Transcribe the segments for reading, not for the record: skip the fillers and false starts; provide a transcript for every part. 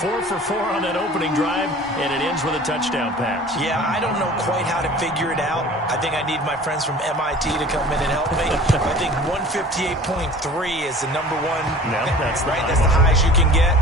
4 for 4 on that opening drive, and it ends with a touchdown pass. Yeah, I don't know quite how to figure it out. I think I need my friends from MIT to come in and help me. I think 158.3 is the number one. No, that's right. That's the highest you can get.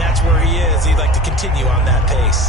That's where he is. He'd like to continue on that pace.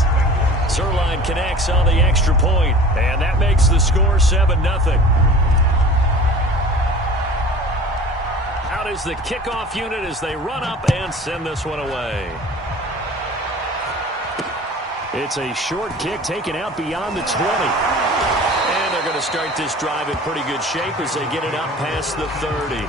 Zerline connects on the extra point, and that makes the score 7-0. Out is the kickoff unit as they run up and send this one away. It's a short kick taken out beyond the 20. And they're going to start this drive in pretty good shape as they get it up past the 30.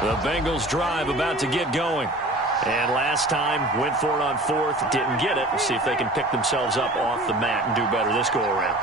The Bengals drive about to get going. And last time, went for it on 4th, didn't get it. We'll see if they can pick themselves up off the mat and do better this go-around.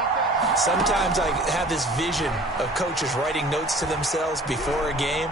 Sometimes I have this vision of coaches writing notes to themselves before a game.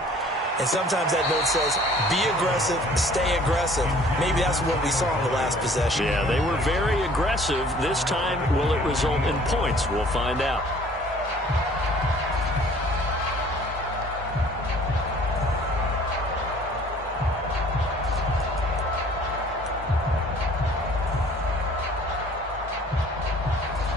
And sometimes that note says, be aggressive, stay aggressive. Maybe that's what we saw in the last possession. Yeah, they were very aggressive. This time, will it result in points? We'll find out.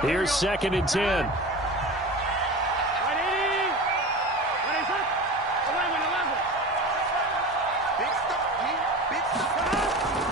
Here's 2nd and 10.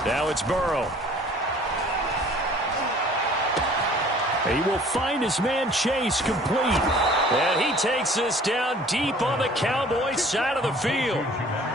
Now it's Burrow. He will find his man Chase complete. And he takes this down deep on the Cowboys side of the field.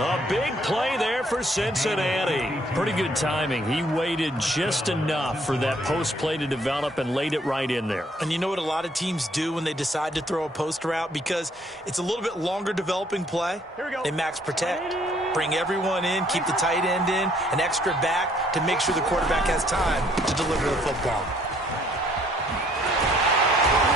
A big play there for Cincinnati. Pretty good timing. He waited just enough for that post play to develop and laid it right in there. And you know what a lot of teams do when they decide to throw a post route? Because it's a little bit longer developing play. They max protect. Bring everyone in, keep the tight end in, an extra back to make sure the quarterback has time to deliver the football.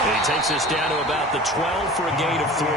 And he takes us down to about the 12 for a gain of 3.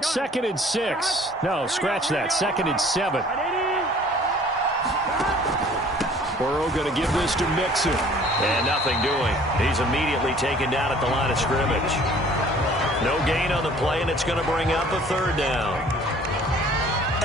Second and 6. No, scratch that. 2nd and 7. Burrow going to give this to Mixon. And nothing doing. He's immediately taken down at the line of scrimmage. No gain on the play, and it's going to bring up a 3rd down.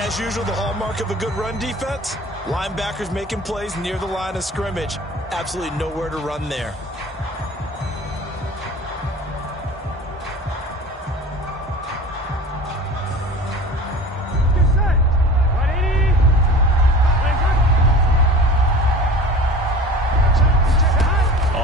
As usual, the hallmark of a good run defense, linebackers making plays near the line of scrimmage. Absolutely nowhere to run there.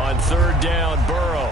On 3rd down, Burrow.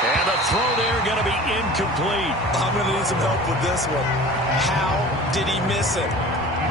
And the throw there going to be incomplete. I'm going to need some help with this one. How did he miss it?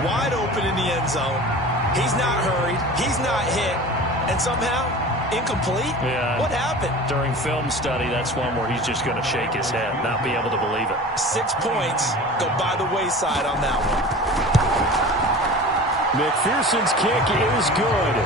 Wide open in the end zone. He's not hurried. He's not hit. And somehow, incomplete? Yeah. What happened? During film study, that's one where he's just going to shake his head, not be able to believe it. 6 points go by the wayside on that one. McPherson's kick is good.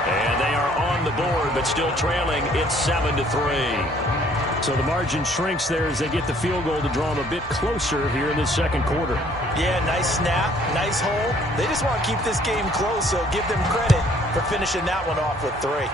And they are on the board, but still trailing. It's 7-3. So the margin shrinks there as they get the field goal to draw them a bit closer here in the 2nd quarter. Yeah, nice snap, nice hole. They just want to keep this game close, so give them credit for finishing that one off with 3.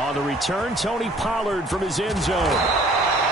On the return, Tony Pollard from his end zone.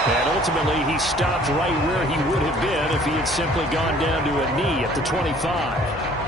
And ultimately, he stopped right where he would have been if he had simply gone down to a knee at the 25.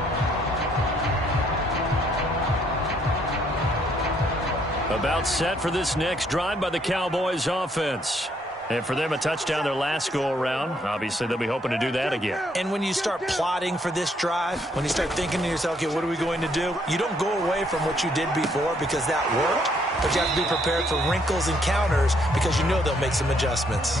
About set for this next drive by the Cowboys offense. And for them, a touchdown their last go-around. Obviously, they'll be hoping to do that again. And when you start plotting for this drive, when you start thinking to yourself, okay, what are we going to do? You don't go away from what you did before because that worked, but you have to be prepared for wrinkles and counters because you know they'll make some adjustments.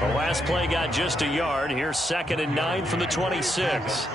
The last play got just a yard. Here's 2nd and 9 from the 26.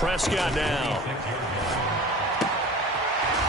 Prescott now.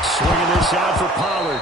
Swinging this out for Pollard.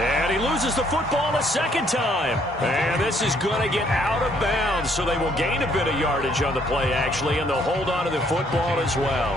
And he loses the football a second time. And this is going to get out of bounds, so they will gain a bit of yardage on the play, actually, and they'll hold on to the football as well.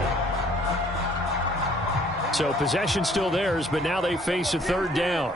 So possession still theirs, but now they face a third down.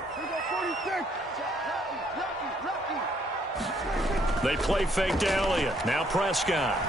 They play fake to Elliott. Now Prescott.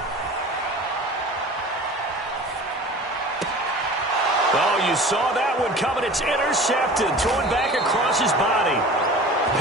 Oh, you saw that one coming. It's intercepted. Thrown back across his body.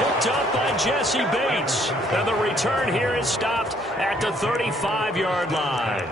Picked up by Jesse Bates. And the return here is stopped at the 35-yard line.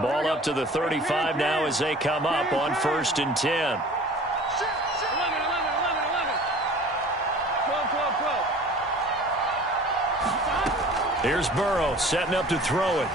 Ball up to the 35 now as they come up on 1st and 10. Here's Burrow setting up to throw it.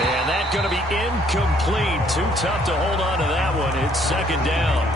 And that's going to be incomplete. Too tough to hold on to that one. It's 2nd down.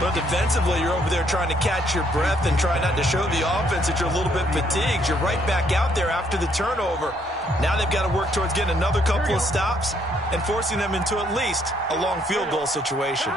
But defensively, you're over there trying to catch your breath and try not to show the offense that you're a little bit fatigued. You're right back out there after the turnover. Now they've got to work towards getting another couple of stops and forcing them into at least a long field goal situation.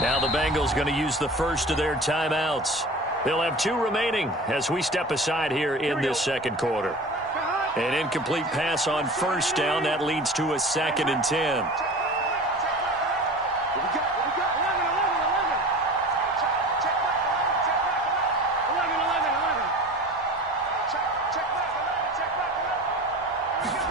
Now the Bengals going to use the first of their timeouts. They'll have 2 remaining as we step aside here in this second quarter. An incomplete pass on 1st down. That leads to a 2nd and 10.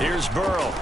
Here's Burrow.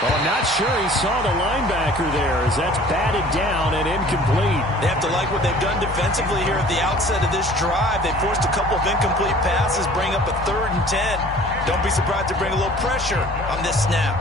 Well, I'm not sure he saw the linebacker there as that's batted down and incomplete. They have to like what they've done defensively here at the outset of this drive. They forced a couple of incomplete passes, bring up a 3rd and 10. Don't be surprised to bring a little pressure on this snap.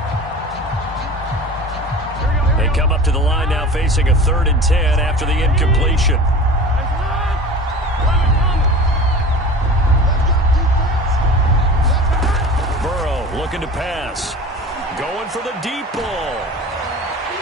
They come up to the line now facing a 3rd and 10 after the incompletion. Burrow looking to pass. Going for the deep ball.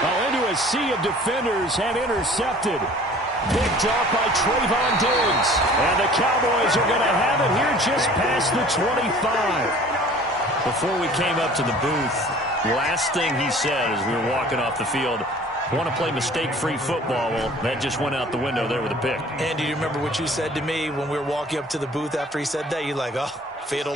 Oh, into a sea of defenders and intercepted. Picked off by Trayvon Diggs. And the Cowboys are going to have it here just past the 25. Before we came up to the booth, last thing he said as we were walking off the field, want to play mistake-free football. Well, that just went out the window there with a pick. And do you remember what you said to me when we were walking up to the booth after he said that? You're like, oh, fatal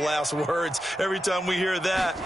last words. Every time we hear that,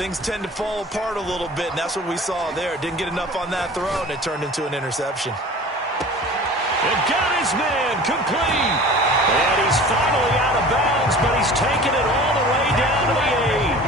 things tend to fall apart a little bit, and that's what we saw there. Didn't get enough on that throw, and it turned into an interception. And got his man complete. And he's finally out of bounds, but he's taking it all the way down to the 8.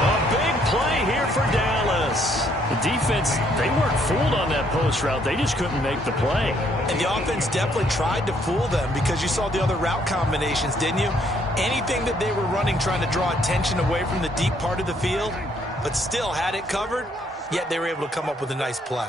A big play here for Dallas. The defense, they weren't fooled on that post route. They just couldn't make the play. And the offense definitely tried to fool them because you saw the other route combinations, didn't you? Anything that they were running trying to draw attention away from the deep part of the field, but still had it covered, yet they were able to come up with a nice play.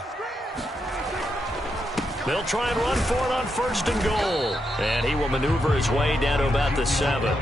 They'll try and run for it on 1st and goal. And he will maneuver his way down to about the 7.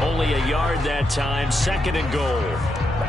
Only a yard that time, 2nd and goal.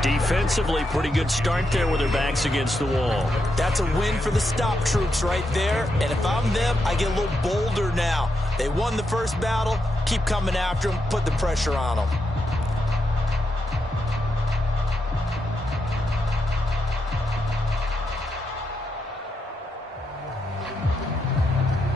Defensively, pretty good start there with their backs against the wall. That's a win for the stop troops right there. And if I'm them, I get a little bolder now. They won the first battle. Keep coming after them. Put the pressure on them.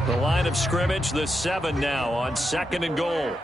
The line of scrimmage, the 7 now on 2nd and goal.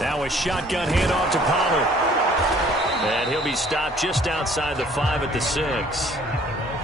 Now a shotgun handoff to Pollard. And he'll be stopped just outside the 5 at the 6.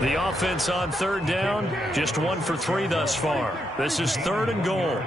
The offense on 3rd down, just 1 for 3 thus far. This is 3rd and goal.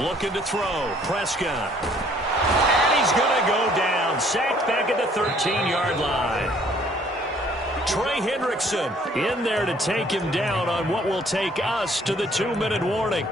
Looking to throw, Prescott. And he's going to go down. Sacked back at the 13-yard line. Trey Hendrickson in there to take him down on what will take us to the 2-minute warning.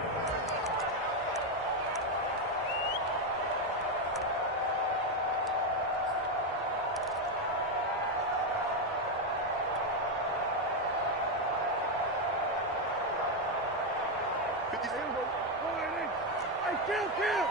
Kill.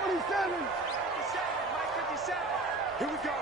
27. 57, Mike, 57. Here we go.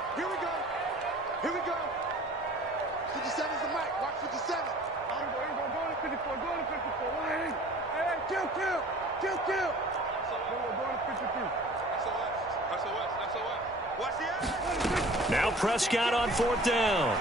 57 is the mic. Watch 57. Go to 54. Hey, kill. Go to 53. SOS. Watch the edge. Now Prescott on 4th down.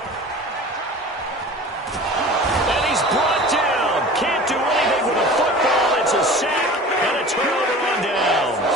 And he's brought down. Can't do anything with a football. It's a sack and a turnover on downs.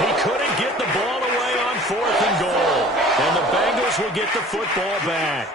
He couldn't get the ball away on 4th and goal. And the Bengals will get the football back.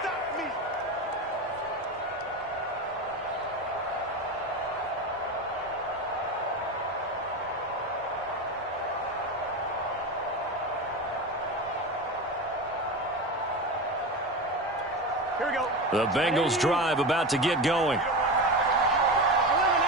Here we go. The Bengals drive about to get going. 11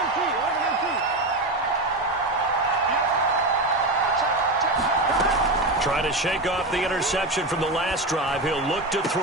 MT. Trying to shake off the interception from the last drive. He'll look to throw.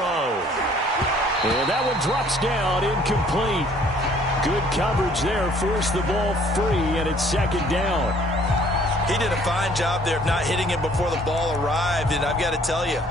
And that one drops down, incomplete. Good coverage there. Forced the ball free, and it's 2nd down. He did a fine job there of not hitting him before the ball arrived, and I've got to tell you,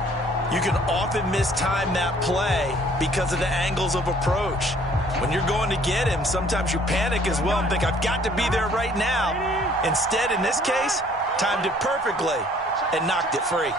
you can often mistime that play because of the angles of approach. When you're going to get him, sometimes you panic as well and think, I've got to be there right now. Instead, in this case, timed it perfectly and knocked it free.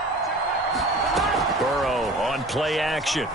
Burrow on play action.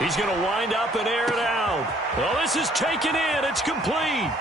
He's going to wind up and air it out. Well, this is taken in. It's complete.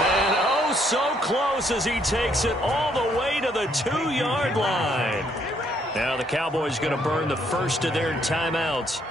And oh, so close as he takes it all the way to the 2-yard line. Now the Cowboys going to burn the first of their timeouts.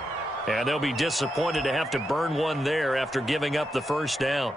And they'll be disappointed to have to burn one there after giving up the first down.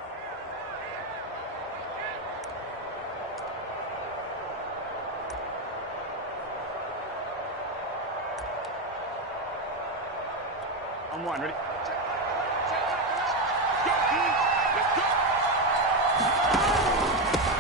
I'm one. Ready?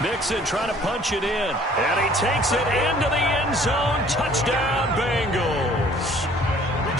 Mixon trying to punch it in. And he takes it into the end zone. Touchdown, Bengals.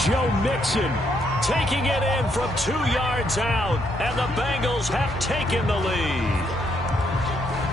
Joe Mixon taking it in from 2 yards out. And the Bengals have taken the lead.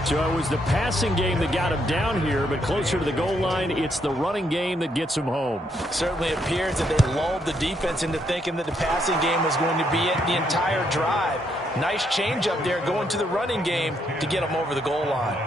So it was the passing game that got him down here, but closer to the goal line, it's the running game that gets him home. Certainly appears that they lulled the defense into thinking that the passing game was going to be it the entire drive. Nice change up there going to the running game to get them over the goal line.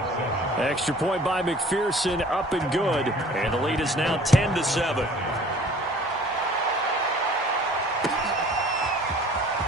Extra point by McPherson, up and good. And the lead is now 10-7.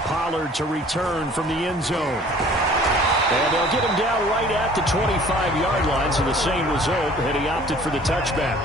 Pollard to return from the end zone. And they'll get him down right at the 25-yard line, so the same result, and he opted for the touchback.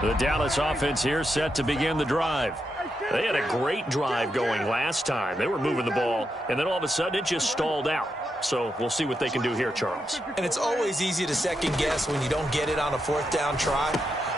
The Dallas offense here set to begin the drive. They had a great drive going last time. They were moving the ball, and then all of a sudden it just stalled out. So we'll see what they can do here, Charles. And it's always easy to second guess when you don't get it on a 4th down try.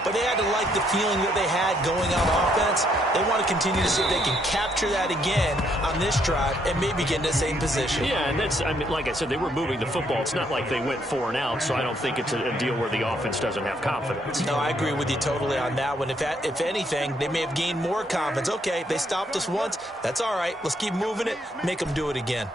But they had to like the feeling that they had going on offense. They want to continue to see if they can capture that again on this drive and maybe get in the same position. Yeah, and that's, I mean, like I said, they were moving the football. It's not like they went 4 and out, so I don't think it's a deal where the offense doesn't have confidence. No, I agree with you totally on that one. If anything, they may have gained more confidence. Okay, they stopped us once. That's all right. Let's keep moving it. Make them do it again.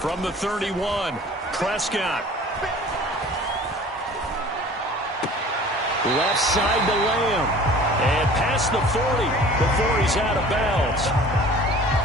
From the 31, Prescott. Left side to Lamb. And past the 40 before he's out of bounds.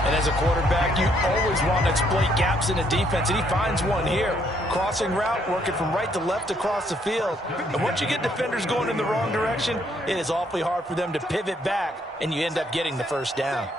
And as a quarterback, you always want to exploit gaps in the defense, and he finds one here. Crossing route, working from right to left across the field. And once you get defenders going in the wrong direction, it is awfully hard for them to pivot back, and you end up getting the first down.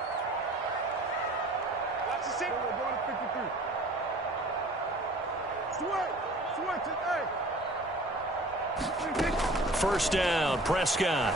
First down, Prescott.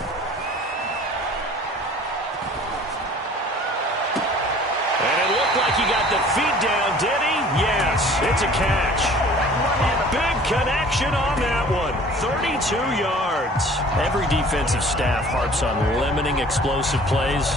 And it looked like he got the feet down, did he? Yes, it's a catch. A big connection on that one. 32 yards. Every defensive staff harps on limiting explosive plays.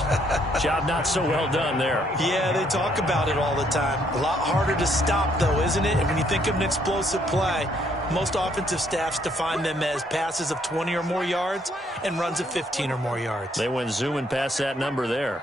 Job not so well done there. Yeah, they talk about it all the time. A lot harder to stop, though, isn't it? And when you think of an explosive play, most offensive staffs define them as passes of 20 or more yards and runs of 15 or more yards. They went zooming past that number there.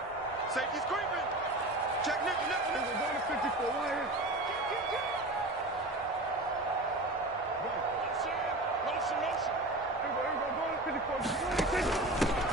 Safety's creeping. Check Nick. We're going to 54. Right here.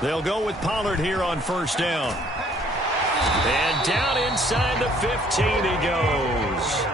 They'll go with Pollard here on first down. And down inside the 15 he goes.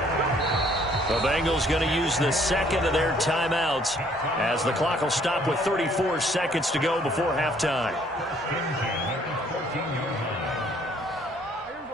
The Bengals going to use the second of their timeouts as the clock will stop with 34 seconds to go before halftime.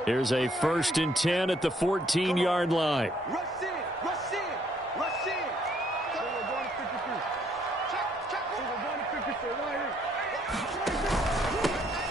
Here's a 1st and 10 at the 14-yard line. Rush in. We're going to 53. Check. We're going to 54. Right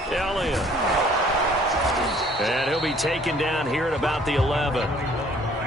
here. Elliott. And he'll be taken down here at about the 11.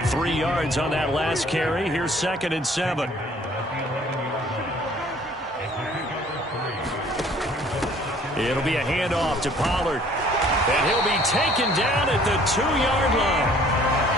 3 yards on that last carry. Here's 2nd and 7. It'll be a handoff to Pollard. And he'll be taken down at the 2-yard line.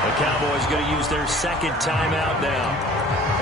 The Cowboys going to use their second timeout now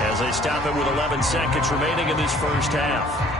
as they stop it with 11 seconds remaining in this first half.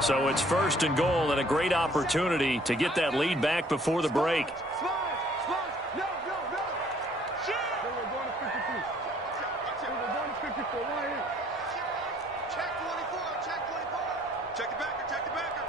So it's 1st and goal and a great opportunity to get that lead back before the break. Slide. No. We're going to 53. We're going to 54. Right here. Check 24. Check the backer.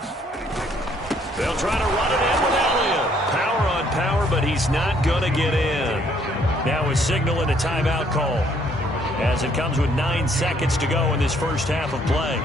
They'll try to run it in with Elliott. Power on power, but he's not going to get in. Now a signal and a timeout call as it comes with 9 seconds to go in this first half of play.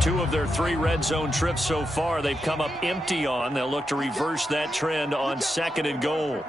Two of their 3 red zone trips so far, they've come up empty on. They'll look to reverse that trend on 2nd and goal.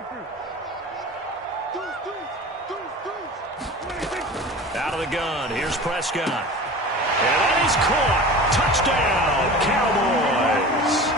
Out of the gun, here's Prescott. And that is caught. Touchdown, Cowboys.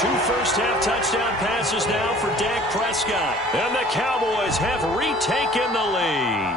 2 first-half touchdown passes now for Dak Prescott. And the Cowboys have retaken the lead.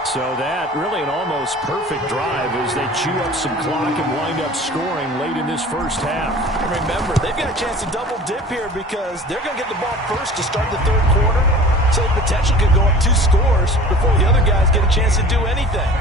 So that really an almost perfect drive as they chew up some clock and wind up scoring late in this first half. And remember, they've got a chance to double dip here because they're going to get the ball first to start the 3rd quarter. So they potentially could go up 2 scores before the other guys get a chance to do anything.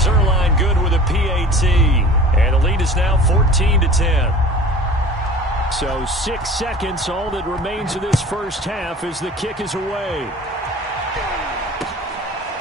Zerline good with a PAT. And the lead is now 14-10. So 6 seconds, all that remains of this first half as the kick is away.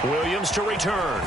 Williams to return.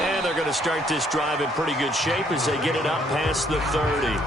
And they're going to start this drive in pretty good shape as they get it up past the 30.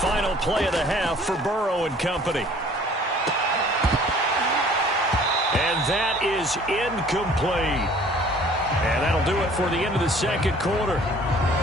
Final play of the half for Burrow and company. And that is incomplete. And that'll do it for the end of the 2nd quarter.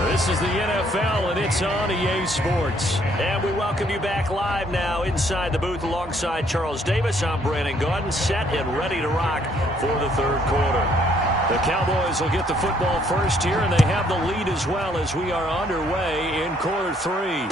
This is the NFL, and it's on EA Sports. And we welcome you back live now inside the booth alongside Charles Davis. I'm Brandon Gaudin, set and ready to rock for the 3rd quarter. The Cowboys will get the football first here, and they have the lead as well as we are underway in quarter 3.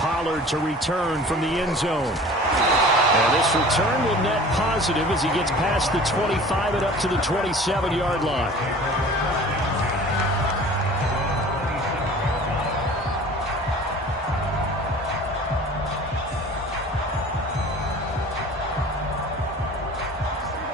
Pollard to return from the end zone. And this return will net positive as he gets past the 25 and up to the 27-yard line.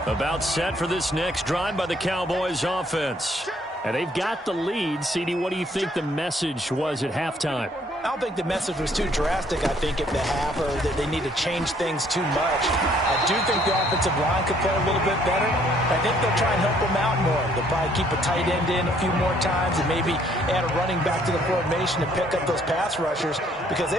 About set for this next drive by the Cowboys offense. And they've got the lead. CD, what do you think the message was at halftime? I don't think the message was too drastic, I think, at the half, or that they need to change things too much. I do think the offensive line could play a little bit better. I think they'll try and help them out more. They'll probably keep a tight end in a few more times and maybe add a running back to the formation to pick up those pass rushers, because they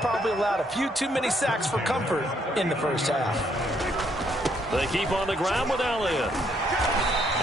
probably allowed a few too many sacks for comfort in the first half. They keep on the ground with Elliott.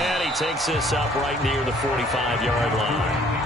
And he takes this up right near the 45-yard line.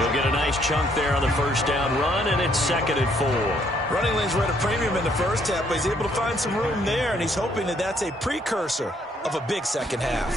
He'll get a nice chunk there on the first down run, and it's 2nd and 4. Running lanes were at a premium in the first half, but he's able to find some room there, and he's hoping that that's a precursor of a big second half.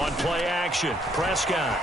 On play action, Prescott.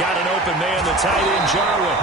Got an open man, the tight end, Jarwin.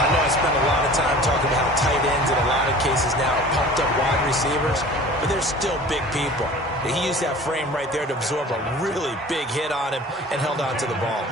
I know I spent a lot of time talking about how tight ends in a lot of cases now are pumped up wide receivers, but they're still big people. He used that frame right there to absorb a really big hit on him and held on to the ball.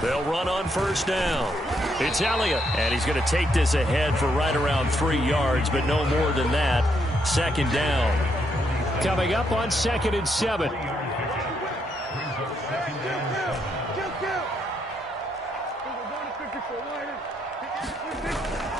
They'll run on first down. It's Elliott, and he's going to take this ahead for right around 3 yards, but no more than that. 2nd down. Coming up on 2nd and 7.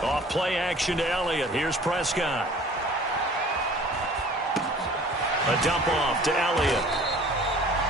Off play action to Elliott. Here's Prescott. A dump off to Elliott.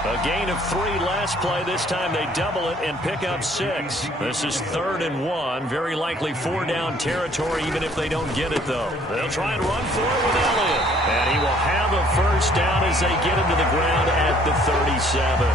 A gain of 3 last play. This time they double it and pick up 6. This is 3rd and 1. Very likely 4-down territory, even if they don't get it, though. They'll try and run for it with Elliott. And he will have a first down as they get him to the ground at the 37.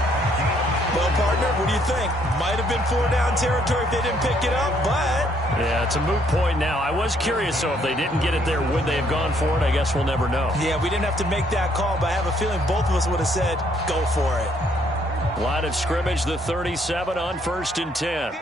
Well, partner, what do you think? Might have been 4-down territory if they didn't pick it up, but... Yeah, it's a moot point now. I was curious, so if they didn't get it there, would they have gone for it? I guess we'll never know. Yeah, we didn't have to make that call, but I have a feeling both of us would have said, go for it. Line of scrimmage, the 37 on 1st and 10.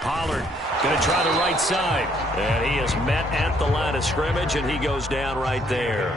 Pollard going to try the right side. And he is met at the line of scrimmage, and he goes down right there.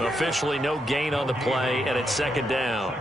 Officially no gain on the play, and it's 2nd down.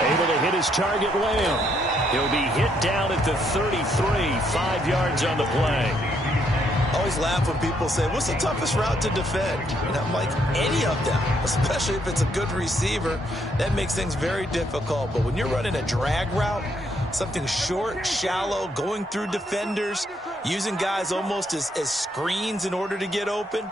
Able to hit his target, Lamb. He'll be hit down at the 33, 5 yards on the play. I always laugh when people say, what's the toughest route to defend? And I'm like, any of them, especially if it's a good receiver. That makes things very difficult. But when you're running a drag route, something short, shallow, going through defenders, using guys almost as screens in order to get open,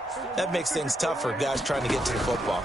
that makes things tough for guys trying to get to the football.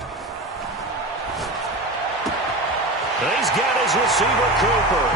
He's got his receiver, Cooper.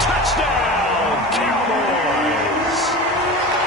Touchdown, Cowboys!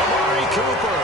Amari Cooper,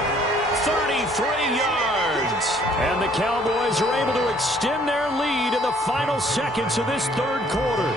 33 yards. And the Cowboys are able to extend their lead in the final seconds of this 3rd quarter.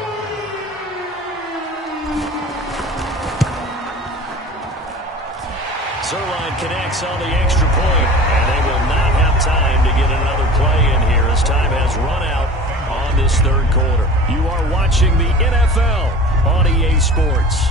Zerline connects on the extra point, and they will not have time to get another play in here as time has run out on this 3rd quarter. You are watching the NFL on EA Sports.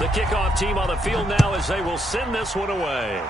The kickoff team on the field now as they will send this one away.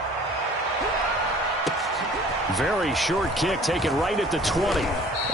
Very short kick taken right at the 20.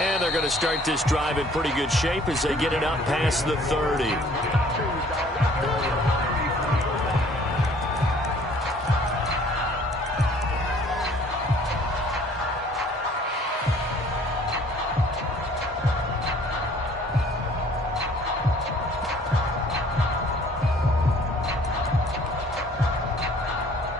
And they're going to start this drive in pretty good shape as they get it up past the 30.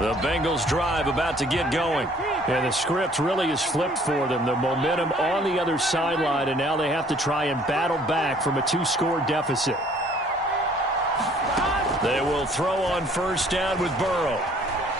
The Bengals drive about to get going. And the script really is flipped for them. The momentum on the other sideline, and now they have to try and battle back from a 2-score deficit. They will throw on first down with Burrow.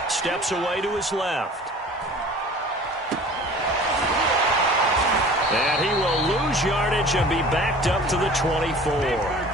Steps away to his left. And he will lose yardage and be backed up to the 24.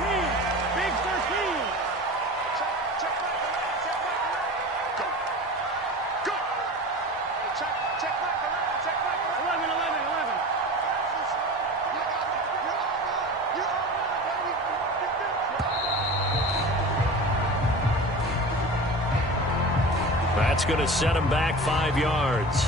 That's going to set him back 5 yards.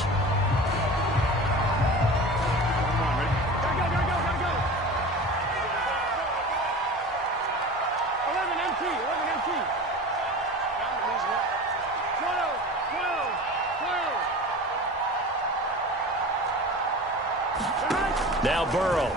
Now Burrow.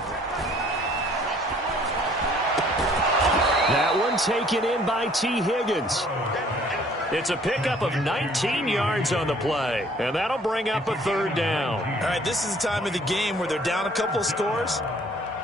That one taken in by T. Higgins. It's a pickup of 19 yards on the play, and that'll bring up a third down. All right, this is the time of the game where they're down a couple of scores,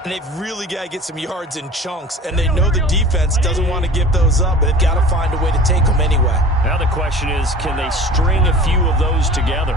and they've really got to get some yards in chunks, and they know the defense doesn't want to give those up, but they've got to find a way to take them anyway. Now the question is, can they string a few of those together?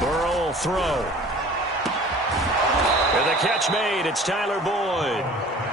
Burrow will throw. And the catch made, it's Tyler Boyd.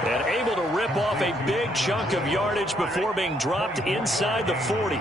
And able to rip off a big chunk of yardage before being dropped inside the 40.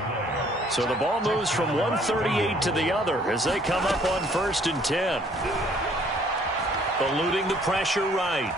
So the ball moves from 138 to the other as they come up on 1st and 10. Eluding the pressure right.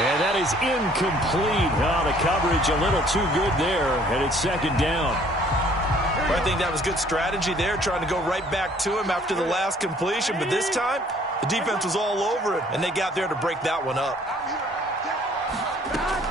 And that is incomplete. Oh, the coverage a little too good there, and it's 2nd down. I think that was good strategy there, trying to go right back to him after the last completion. But this time, the defense was all over it, and they got there to break that one up.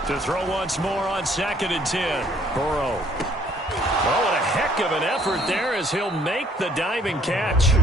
To throw once more on 2nd and 10. Burrow. Oh, what a heck of an effort there as he'll make the diving catch.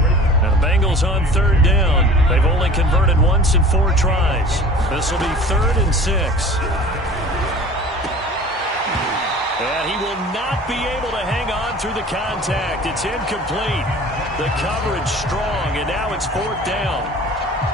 Now the Bengals on 3rd down. They've only converted once in 4 tries. This will be 3rd and 6. And he will not be able to hang on through the contact. It's incomplete. The coverage strong, and now it's 4th down.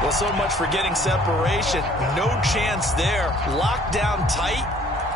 Well, so much for getting separation. No chance there. Locked down tight,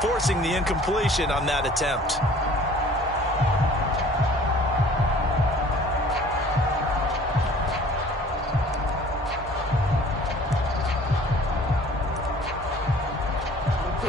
forcing the incompletion on that attempt.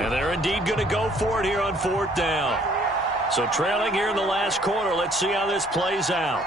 And they're indeed going to go for it here on 4th down. So trailing here in the last quarter. Let's see how this plays out.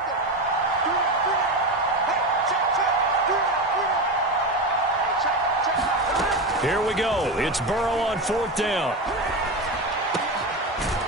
Here we go. It's Burrow on 4th down.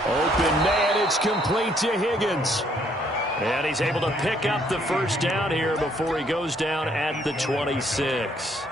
Open man. It's complete to Higgins. And he's able to pick up the 1st down here before he goes down at the 26.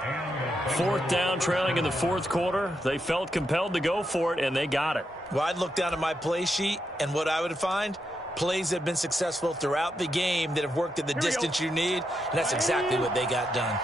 4th down, trailing in the 4th quarter. They felt compelled to go for it, and they got it. Well, I'd look down at my play sheet, and what I would find, plays that have been successful throughout the game that have worked at the distance you need, and that's exactly what they got done.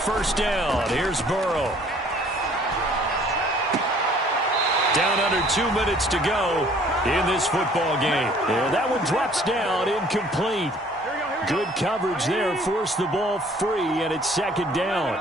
1st down. Here's Burrow. Down under 2 minutes to go in this football game. And that one drops down, incomplete. Good coverage there, forced the ball free, and it's 2nd down.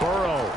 Burrow.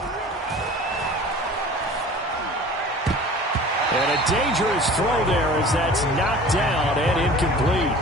And a dangerous throw there as that's knocked down and incomplete.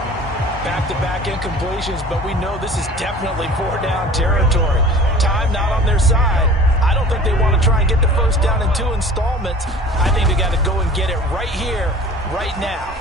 Back-to-back incompletions, but we know this is definitely 4-down territory. Time not on their side. I don't think they want to try and get the 1st down in 2 installments. I think they got to go and get it right here, right now.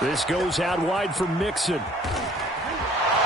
This goes out wide for Mixon.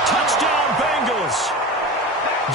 Touchdown, Bengals.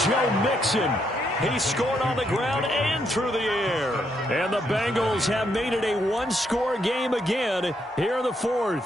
Joe Mixon. He scored on the ground and through the air. And the Bengals have made it a 1-score game again here in the 4th.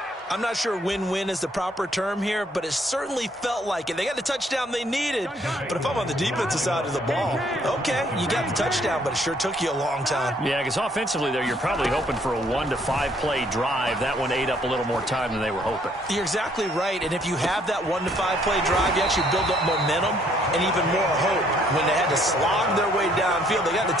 I'm not sure win-win is the proper term here, but it certainly felt like it. They got the touchdown they needed. But if I'm on the defensive side of the ball, okay, you got the touchdown, but it sure took you a long time. Yeah, because offensively there, you're probably hoping for a 1 to 5 play drive. That one ate up a little more time than they were hoping. You're exactly right. And if you have that 1 to 5 play drive, you actually build up momentum and even more hope. When they had to slog their way downfield, they got the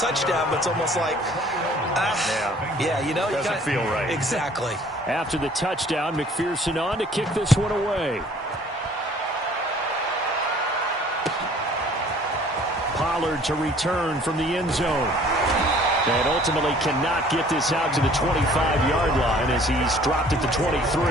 touchdown, but it's almost like, yeah, you know, doesn't feel right. Exactly. After the touchdown, McPherson on to kick this one away. Pollard to return from the end zone. And ultimately cannot get this out to the 25-yard line as he's dropped at the 23.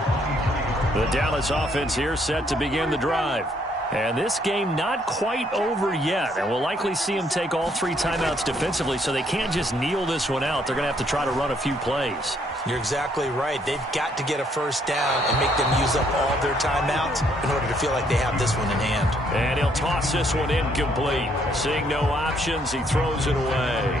The Dallas offense here set to begin the drive. And this game not quite over yet. And we'll likely see them take all 3 timeouts defensively, so they can't just kneel this one out. They're going to have to try to run a few plays. You're exactly right. They've got to get a 1st down and make them use up all their timeouts in order to feel like they have this one in hand. And he'll toss this one incomplete. Seeing no options, he throws it away.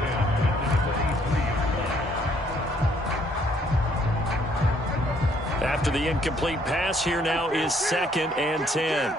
After the incomplete pass, here now is 2nd and 10.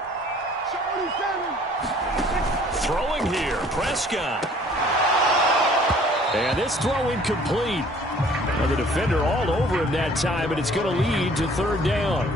Throwing here, Prescott. And this throw incomplete. Now the defender all over him that time, and it's going to lead to 3rd down.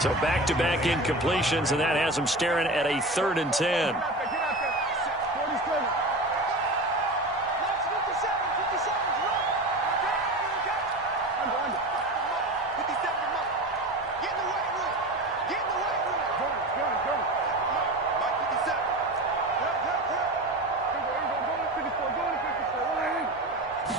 So back-to-back incompletions, and that has him staring at a 3rd and 10.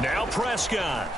Now Prescott.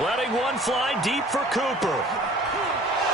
Letting one fly deep for Cooper.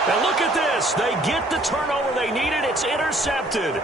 And look at this. They get the turnover they needed. It's intercepted.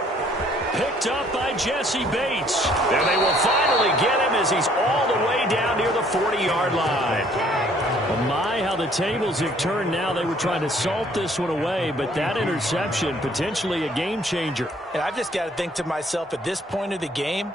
Picked up by Jesse Bates. And they will finally get him as he's all the way down near the 40-yard line. Well, my, how the tables have turned now. They were trying to salt this one away, but that interception, potentially a game changer. And I've just got to think to myself, at this point of the game,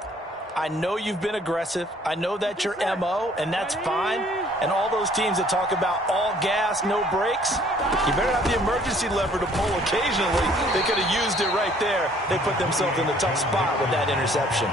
I know you've been aggressive. I know that's your MO, and that's fine. And all those teams that talk about all gas, no brakes, you better have the emergency lever to pull occasionally. They could have used it right there. They put themselves in a tough spot with that interception.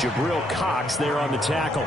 Jabril Cox there on the tackle.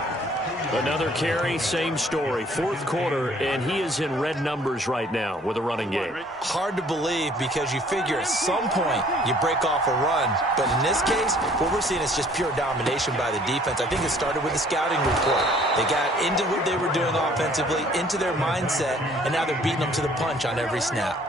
Another carry, same story. 4th quarter, and he is in red numbers right now with a running game. Hard to believe because you figure at some point you break off a run. But in this case, what we're seeing is just pure domination by the defense. I think it started with the scouting report. They got into what they were doing offensively, into their mindset, and now they're beating them to the punch on every snap.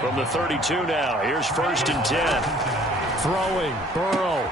From the 32 now, here's 1st and 10. Throwing, Burrow.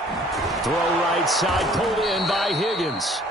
Throw right side, pulled in by Higgins.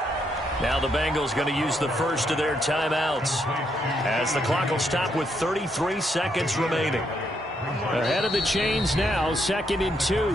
Now the Bengals going to use the first of their timeouts as the clock will stop with 33 seconds remaining. Ahead of the chains now, 2nd and 2.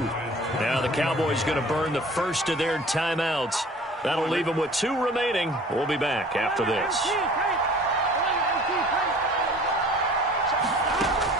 Now the Cowboys going to burn the first of their timeouts. That'll leave them with 2 remaining. We'll be back after this.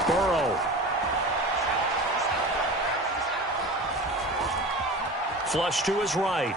Burrow. Flush to his right.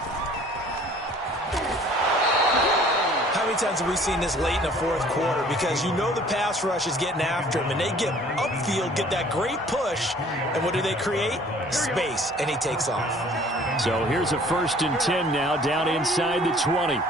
How many times have we seen this late in the 4th quarter? Because you know the pass rush is getting after him, and they get upfield, get that great push, and what do they create? Space, and he takes off. So here's a 1st and 10 now, down inside the 20.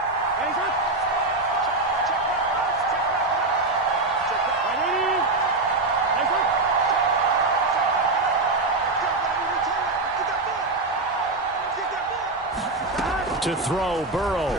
To throw, Burrow.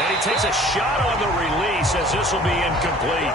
And he takes a shot on the release as this will be incomplete.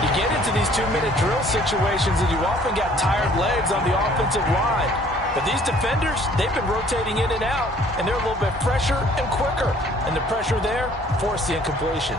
You get into these 2-minute drill situations and you often got tired legs on the offensive line. But these defenders, they've been rotating in and out, and they're a little bit fresher and quicker. And the pressure there forced the incompletion.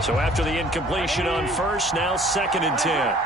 So after the incompletion on 1st, now 2nd and 10.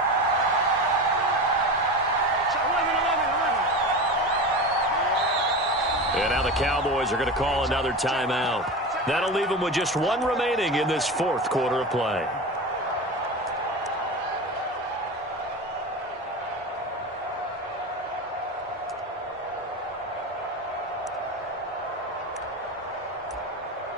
And now the Cowboys are going to call another timeout. That'll leave them with just 1 remaining in this 4th quarter of play.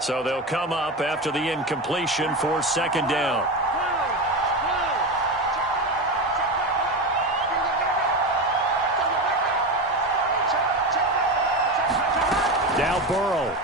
So they'll come up after the incompletion for 2nd down. Now Burrow.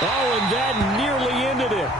Oh, and that nearly ended it.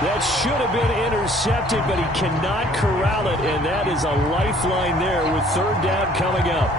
That should have been intercepted, but he cannot corral it, and that is a lifeline there with 3rd down coming up.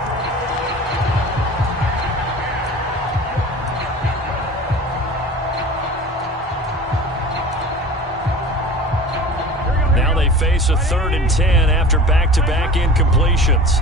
Now they face a 3rd and 10 after back-to-back incompletions.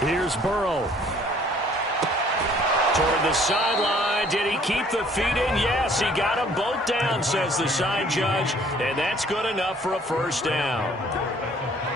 Here's Burrow. Toward the sideline. Did he keep the feet in? Yes, he got them both down, says the side judge, and that's good enough for a first down.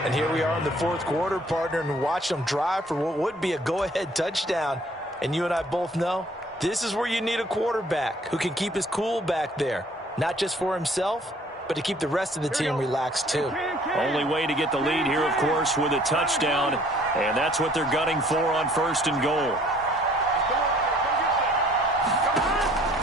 And here we are in the fourth quarter, partner, and watch them drive for what would be a go-ahead touchdown. And you and I both know this is where you need a quarterback who can keep his cool back there, not just for himself, but to keep the rest of the team relaxed too. Only way to get the lead here, of course, with a touchdown, and that's what they're gunning for on 1st and goal.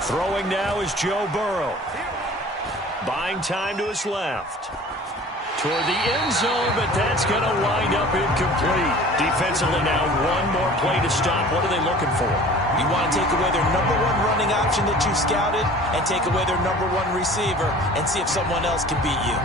Throwing now is Joe Burrow. Buying time to his left. Toward the end zone, but that's going to wind up incomplete. Defensively now, one more play to stop. What are they looking for? You want to take away their number one running option that you scouted and take away their number one receiver and see if someone else can beat you.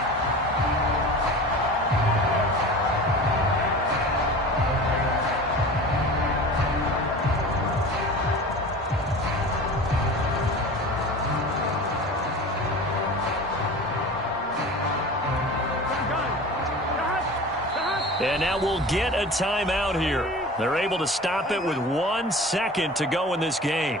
And now we'll get a timeout here. They're able to stop it with 1 second to go in this game.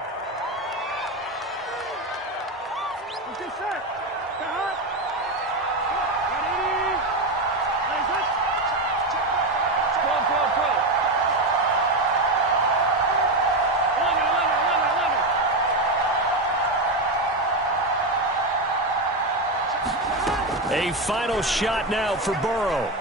A final shot now for Burrow.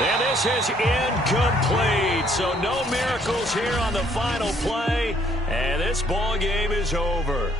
And this is incomplete, so no miracles here on the final play, and this ball game is over.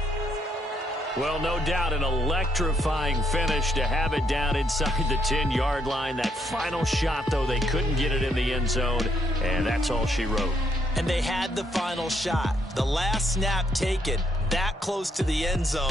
Well, no doubt an electrifying finish to have it down inside the 10-yard line. That final shot, though, they couldn't get it in the end zone, and that's all she wrote. And they had the final shot. The last snap taken that close to the end zone.